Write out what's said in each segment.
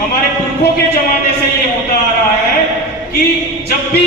हमारे पुरखों के जमाने से ये होता आ रहा है कि जब भी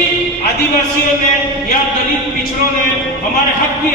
आदिवासियों ने या दलित पिछड़ों ने हमारे हक की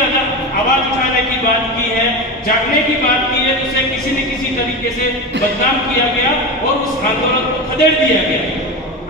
आवाज उठाने की बात की है, जागने की बात की है, उसे किसी न किसी तरीके से बदनाम किया गया और उस आंदोलन को खदेड़ दिया गया।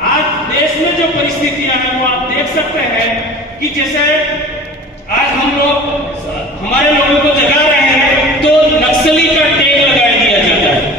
आज देश में जो परिस्थितियां हैं वो आप देख सकते हैं कि जैसे आज हम लोग हमारे लोगों को जगा रहे हैं तो नक्सली का टैग लगा दिया जाता है।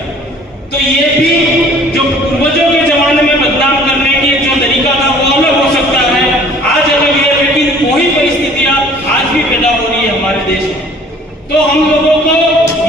तो ये भी जो पूर्वजों के जमाने में बदनाम करने की जो तरीका था वो अलग हो सकता है, आज अलग है, लेकिन वही परिस्थितियां आज भी पैदा हो रही है हमारे देश में। तो हम लोगों को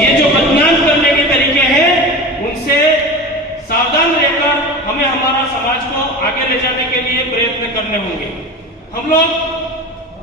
ये जो बदनाम करने के तरीके हैं उनसे सावधान रहकर हमें हमारा समाज को आगे ले जाने के लिए प्रयत्न करने होंगे। हम लोग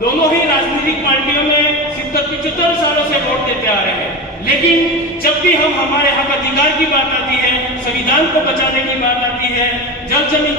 दोनों ही राजनीतिक पार्टियों में 70-75 सालों से वोट देते आ रहे हैं, लेकिन जब भी हम हमारे हक अधिकार की बात आती है, संविधान को बचाने की बात आती है, जल जमीन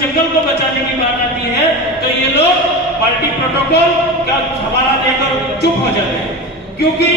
जंगल को बचाने की बात आती है, तो ये लोग पार्टी प्रोटोकॉल का हवाला देकर चुप हो जाते हैं, क्योंकि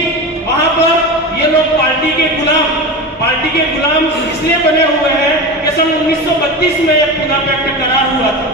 वहां पर ये लोग पार्टी के गुलाम इसलिए बने हुए हैं कि सन 1932 में एक पुना पैक्ट करार हुआ था।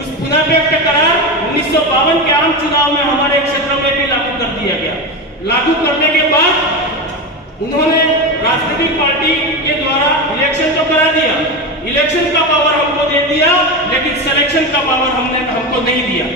उस पुना पैक्ट करार 1952 के आम चुनाव में हमारे क्षेत्र में भी लागू कर दिया गया। लागू करने के बाद उन्होंने राजनीतिक पार्टी के द्वारा इलेक्शन तो करा दिया, इलेक्शन का पावर हमको दे दिया, लेकिन सिलेक्शन का पावर हमको नहीं दिया।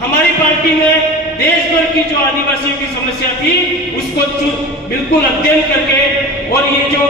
हमारी पार्टी में देश भर की जो आदिवासियों की समस्या थी उसको बिल्कुल अध्ययन करके, और ये जो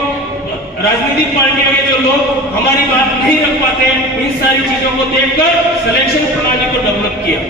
राजनीतिक पार्टियों के जो लोग हमारी बात नहीं रख पाते, इन सारी चीजों को देखकर सिलेक्शन प्रणाली को डेवलप किया।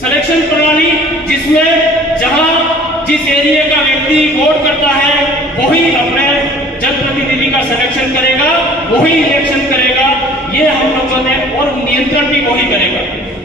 सिलेक्शन प्रणाली जिसमें जहां जिस एरिया का व्यक्ति वोट करता है वही अपने जनप्रतिनिधि का सिलेक्शन करेगा, वही इलेक्शन करेगा, ये हम लोगों ने, और नियंत्रण भी वही करेगा।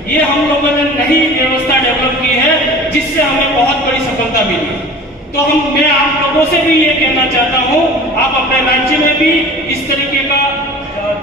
ये हम लोगों ने नई व्यवस्था डेवलप की है जिससे हमें बहुत बड़ी सफलता मिली। तो मैं आप लोगों से भी ये कहना चाहता हूं, आप अपने राज्य में भी इस तरीके का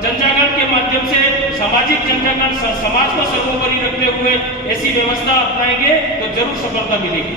जनजागरण के माध्यम से सामाजिक जनजागरण, समाज को सर्वोपरि रखते हुए ऐसी व्यवस्था अपनाएंगे तो जरूर सफलता मिलेगी।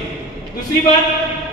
दूसरी बात,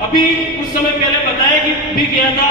अभी कुछ समय पहले बताया कि भी गया था,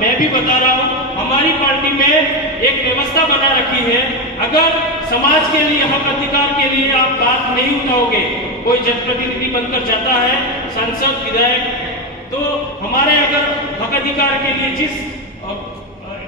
मैं भी बता रहा हूं, हमारी पार्टी में एक व्यवस्था बना रखी है। अगर समाज के लिए, हक अधिकार के लिए आप बात नहीं उठाओगे, कोई जनप्रतिनिधि बनकर जाता है, सांसद, विधायक, तो हमारे अगर हक अधिकार के लिए जिस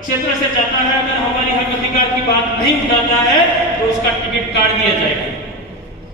क्षेत्र से जाता है, अगर हमारी हक अधिकार की बात नहीं उठाता है तो उसका टिकट काट दिया जाएगा।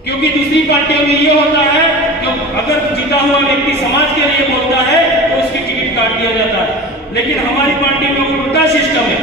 क्योंकि दूसरी पार्टियों में ये होता है कि अगर जीता हुआ व्यक्ति समाज के लिए बोलता है तो उसकी टिकट काट दिया जाता है, लेकिन हमारी पार्टी में उल्टा सिस्टम है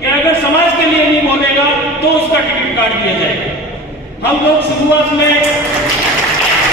कि अगर समाज के लिए नहीं बोलेगा तो उसका टिकट काट दिया जाएगा। हम लोग शुरुआत में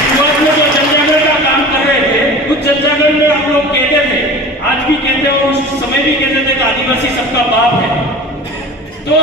जो जनजागरण का काम कर रहे थे, उस जनजागरण में हम लोग कहते थे, आज भी कहते हैं और उस समय भी कहते थे कि आदिवासी सबका बाप है। तो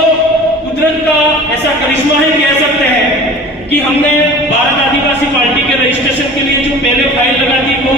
कुदरत का ऐसा करिश्मा ही कह सकते हैं कि हमने भारत आदिवासी पार्टी के रजिस्ट्रेशन के लिए जो पहले फाइल लगा दी वो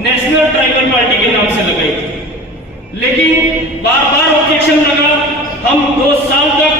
नेशनल ट्राइबल पार्टी के नाम से लगाई थी, लेकिन बार बार ऑब्जेक्शन लगा। हम 2 साल तक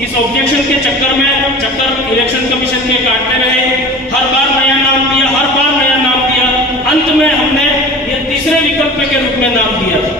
इस ऑब्जेक्शन के चक्कर इलेक्शन कमीशन के काटते रहे, हर बार नया नाम दिया, हर बार नया नाम दिया, अंत में हमने ये तीसरे विकल्प के रूप में नाम दिया था।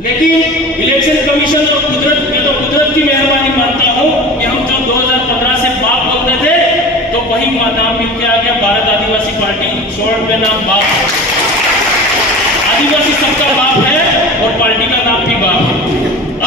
लेकिन इलेक्शन कमीशन और कुदरत की मेहरबानी मानता हूं कि हम जो 2015 से बाप बोलते थे तो वही नाम मिल के आ गया, भारत आदिवासी पार्टी, शॉर्ट में नाम बाप। आदिवासी सबका बाप है और पार्टी का नाम भी बाप है।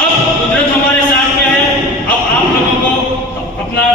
अब कुदरत हमारे साथ में है, अब आप लोगों को अपना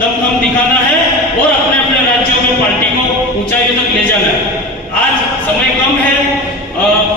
दमखम दिखाना है और अपने अपने राज्यों में पार्टी को ऊंचाइयों तक ले जाना है। आज समय कम है,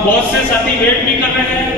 बहुत से साथी वेट भी कर रहे हैं।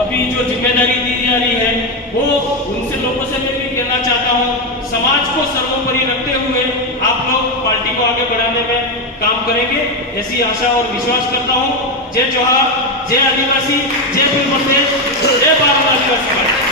अभी जो जिम्मेदारी दी जा रही है वो उनसे लोगों से मैं भी कहना चाहता हूँ, समाज को सर्वोपरि रखते हुए आप लोग पार्टी को आगे बढ़ाने में काम करेंगे, ऐसी आशा और विश्वास करता हूँ। जय जोहार, जय आदिवासी, जय पूर्व प्रदेश, जय भारत आदिवासी पार्टी।